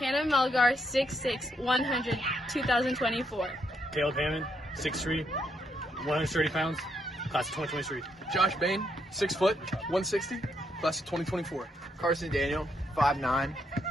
Hannah Melgar, 6'6", 100, 2024. Caleb Hammond, 6'3", 130 pounds, class of 2023. Josh Bain, 6 foot, 160, class of 2024. Carson Daniel, 5'9",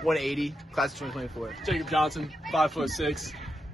180, class of 2024. Jacob Johnson, 5'6",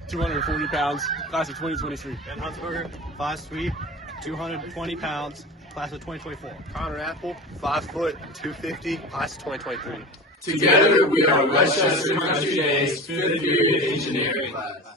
240 pounds, class of 2023. Ben Huntsberger, 5'3", 220 pounds, class of 2024. Connor Apple, 5 foot, 250, class of 2023. Together we are Westchester Country Day's 5th period engineering class.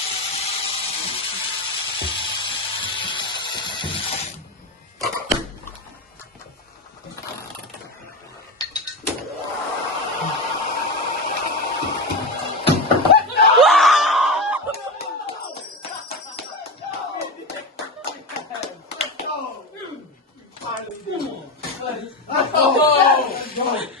Oh!